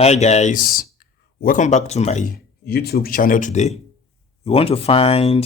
Hi guys, welcome back to my YouTube channel today. We want to find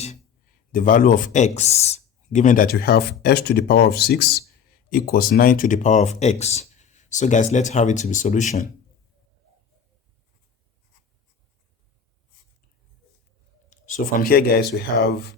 the value of x given that you have x to the power of 6 equals 9 to the power of x. So guys, let's have it to be solution. So from here guys, we have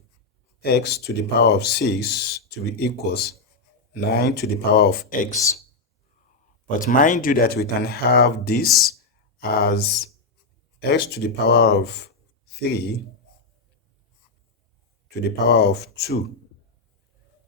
x to the power of 6 to be equals 9 to the power of x. But mind you that we can have this as x to the power of 3 to the power of 2.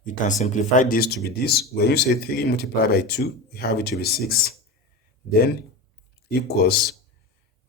We can simplify this to be this. When you say 3 multiplied by 2, we have it to be 6. Then equals,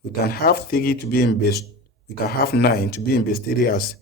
we can have 3 to be in base, we can have 9 to be in base 3 as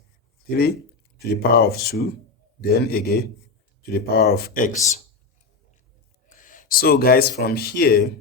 3 to the power of 2, then again to the power of x. So guys, from here,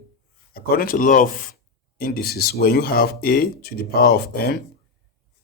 according to law of indices, when you have a to the power of m,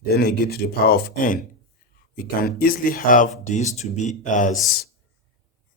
then again to the power of n, we can easily have this to be as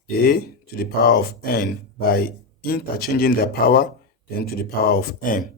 a to the power of n by interchanging the power, then to the power of m.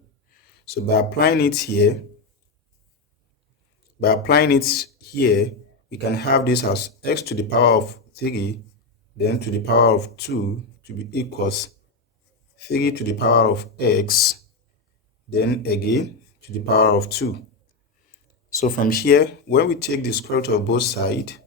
So by applying it here, we can have this as x to the power of 3, then to the power of 2 to be equals 3 to the power of x, then again to the power of 2. So from here, when we take the square root of both sides,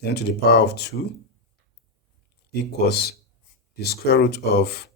then to the power of 2 equals the square root of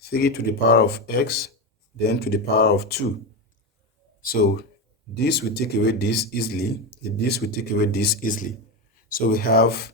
3 to the power of x, then to the power of 2. So this will take away this easily, this will take away this easily. So we have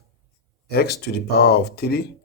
x to the power of 3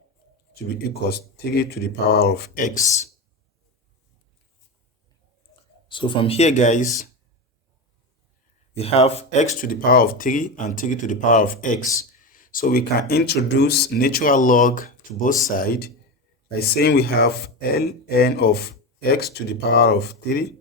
to be equals 3 to the power of x. So from here guys, we have x to the power of 3 and 3 to the power of x. So we can introduce natural log to both sides by saying we have ln of x to the power of 3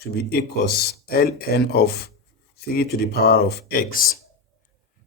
to be equals ln of 3 to the power of x.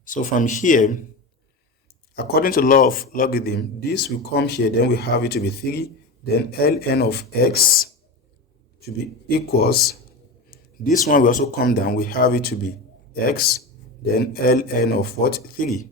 So from here, according to law of logarithm, this will come here, then we have it to be 3, then ln of x to be equals, this one will also come down, we have it to be x, then ln of what? 3.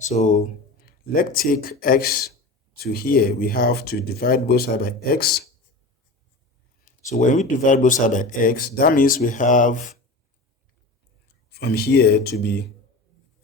So let's take x to here, we have to divide both sides by x. So when we divide both sides by x, that means we have from here to be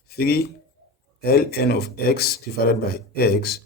3 ln of x divided by x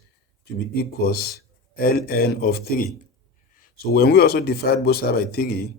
to be equals ln of 3. So when we also divide both sides by 3,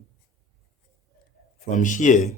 from here,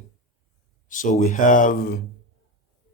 so we have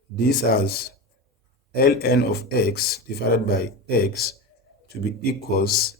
this as ln of x divided by x to be equals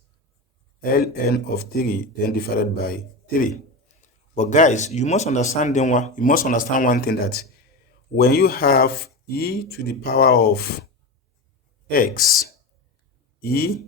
ln of 3 then divided by 3. But guys, you must understand one thing, that when you have e to the power of x, e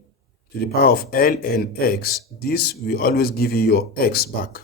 to the power of ln x, this will always give you your x back.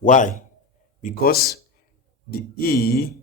Why? Because the e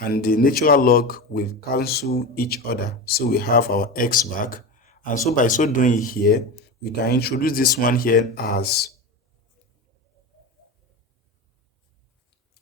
and the natural log will cancel each other, so we have our x back. And so by so doing here, we can introduce this one here as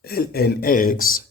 ln x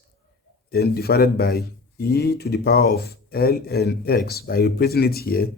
then divided by e to the power of ln x by replacing it here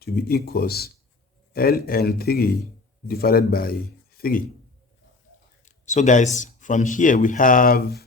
to be equals ln 3 divided by 3. So guys, from here we have,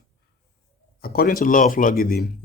according to law of logarithm,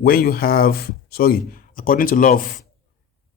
according to law of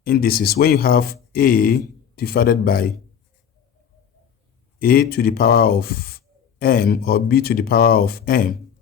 indices, when you have a divided by a to the power of m or b to the power of m,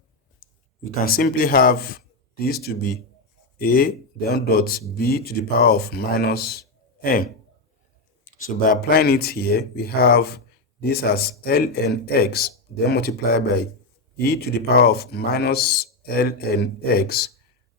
we can simply have this to be a then dot b to the power of minus m. So by applying it here, we have this as ln x then multiplied by e to the power of minus ln x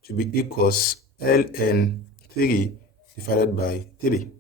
to be equals ln 3 divided by 3.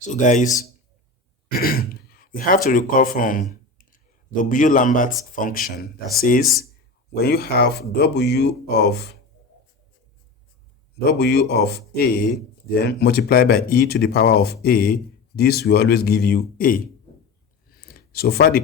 So guys, we have to recall from W Lambert function that says when you have w of a then multiply by e to the power of a. This will always give you a. So far the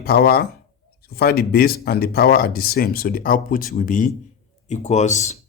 base and the power are the same, so the output will be equals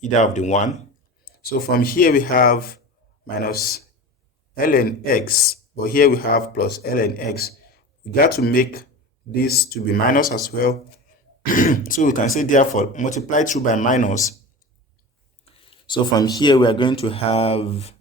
either of the one. So from here we have minus ln x, but here we have plus ln x. We got to make this to be minus as well. So we can say therefore multiply through by minus. So from here we are going to have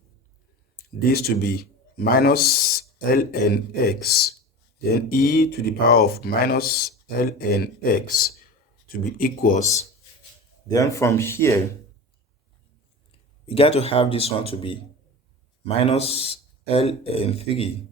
this to be minus ln x, then e to the power of minus ln x to be equals. Then from here we got to have this one to be minus ln 3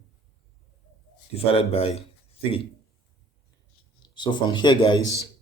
divided by 3. So from here, guys,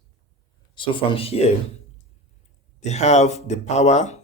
they have the power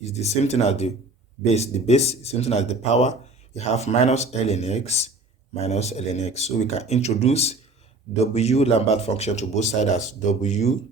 is the same thing as the base. The base is the same thing as the power. You have minus ln x minus ln x. So we can introduce W Lambert function to both sides as W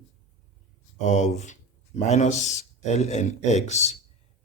of minus ln x,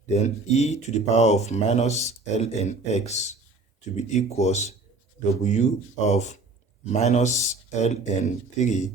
then e to the power of minus ln x to be equals W of minus ln 3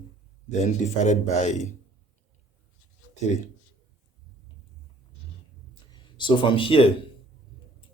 then divided by 3. So from here,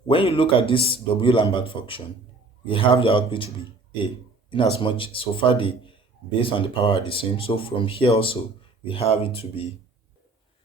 when you look at this W Lambert function, we have the output to be a, in as much so far the base and the power are the same. So from here also we have it to be,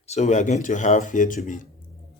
so we are going to have here to be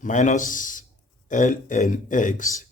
minus ln x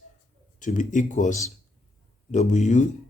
to be equals W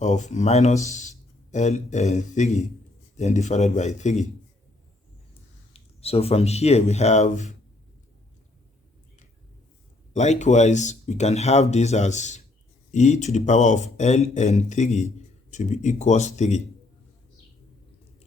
of minus ln 3 then divided by 3. So from here we have, likewise we can have this as e to the power of ln 3 to be equals 3.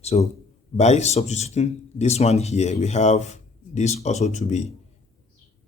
So by substituting this one here, we have this also to be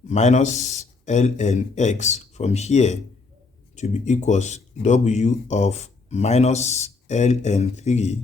minus ln x from here to be equals W of minus ln 3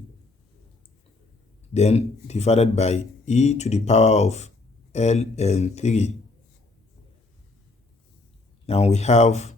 then divided by e to the power of ln 3. Now we have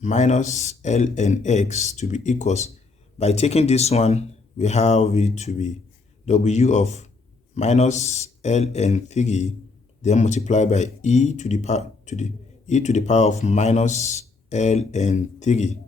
minus ln x to be equals, by taking this one we have it to be W of minus ln 3 then multiply by e to the power of minus ln 3.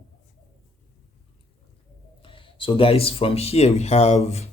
So guys, from here we have,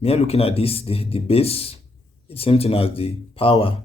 we are looking at this, the base, it's same thing as the power.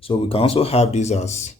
So we can also have this as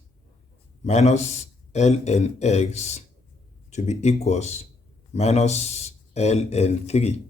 minus ln x to be equals minus ln 3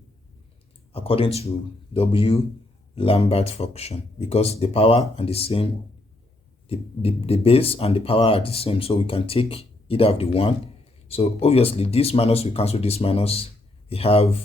according to W Lambert function, because the power and the same, the base and the power are the same, so we can take either of the one. So obviously this minus, we cancel this minus, we have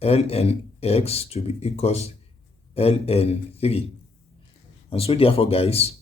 ln x to be equals ln 3, and so therefore guys,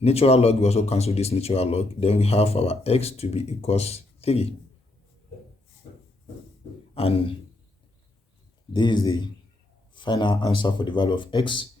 natural log, we also cancel this natural log, then we have our x to be equals 3, and this is the final answer for the value of x.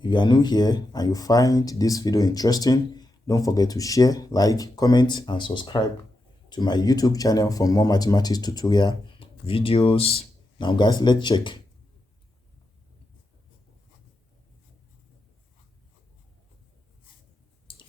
If you are new here and you find this video interesting, don't forget to share, like, comment, and subscribe to my YouTube channel for more mathematics tutorial videos. Now guys, let's check.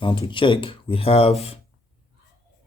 Now to check, we have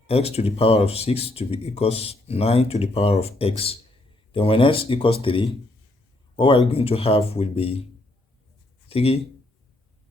x to the power of 6 to be equals 9 to the power of x. Then when x equals 3, what we're going to have will be 3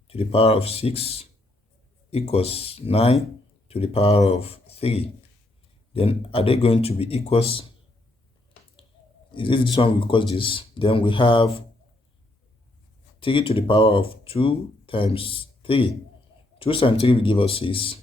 to the power of 6 equals 9 to the power of 3. Then are they going to be equals, is this one will equals this? Then we have 3 to the power of 2 times 3. 2 times 3 will give us 6.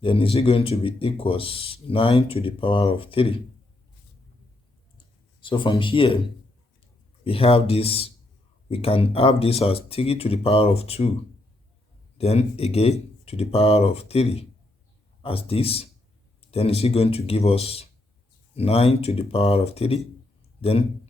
Then is it going to be equals 9 to the power of 3? So from here, we have this, we can have this as 3 to the power of 2, then again to the power of 3 as this. Then is it going to give us 9 to the power of 3? Then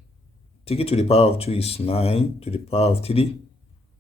3 to the power of 2 is 9 to the power of 3,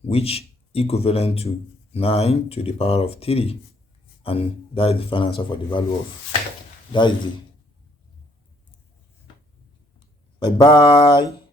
which equivalent to 9 to the power of 3 and that is the final answer for the value of, that is the, bye bye.